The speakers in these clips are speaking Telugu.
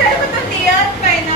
జరుగుతుంది ఎర్త్ పైన?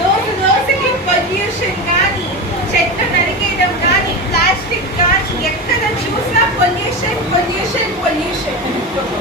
రోజు రోజుకి పొల్యూషన్ కానీ, చెట్లు నరికేయడం కానీ, ప్లాస్టిక్ కానీ, ఎక్కడ చూసినా పొల్యూషన్ పొల్యూషన్ పొల్యూషన్.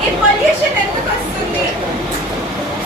ఈ పొల్యూషన్ ఎందుకు వస్తుంది?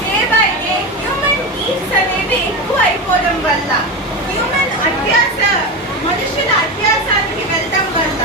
Day by day human needs అనేది ఎక్కువ అయిపోవడం వల్ల, హ్యూమన్ అత్యాస, మనుషుల అత్యాసానికి వెళ్ళడం వల్ల,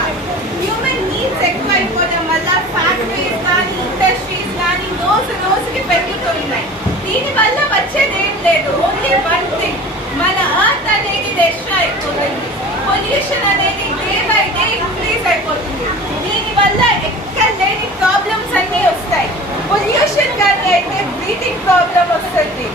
హ్యూమన్ నీడ్స్ ఎక్కువ అయిపోవడం వల్ల ఫ్యాక్టరీస్ కానీ, ఇండస్ట్రీస్ కానీ రోజు రోజుకి పెరుగుతున్నాయి. దీనివల్ల వచ్చేది ఏం లేదు, ఓన్లీ వన్ థింగ్, మన ఎర్త్ అనేది డెస్ట్రాయ్ అయిపోతుంది. పొల్యూషన్ అనేది డే బై డే ఇంక్రీజ్ అయిపోతుంది. దీనివల్ల ఎక్కడ లేని ప్రాబ్లమ్స్ అన్నీ వస్తాయి. పొల్యూషన్ కానీ అయితే బ్రీతింగ్ ప్రాబ్లం వస్తుంది.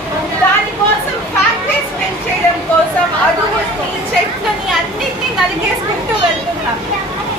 దానికోసం ఫ్యాక్టరీస్ పెంచేయడం కోసం అడవుల్ని, చెట్లని అన్నిటినీ నరికేసుకుంటూ వెళ్తున్నాం.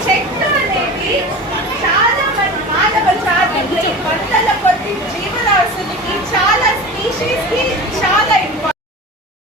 చెట్లు అనేవి చాలా మంది మానవ జాతికి, వందల కొద్ది జీవరాశులకి, చాలా స్పీషీస్ కి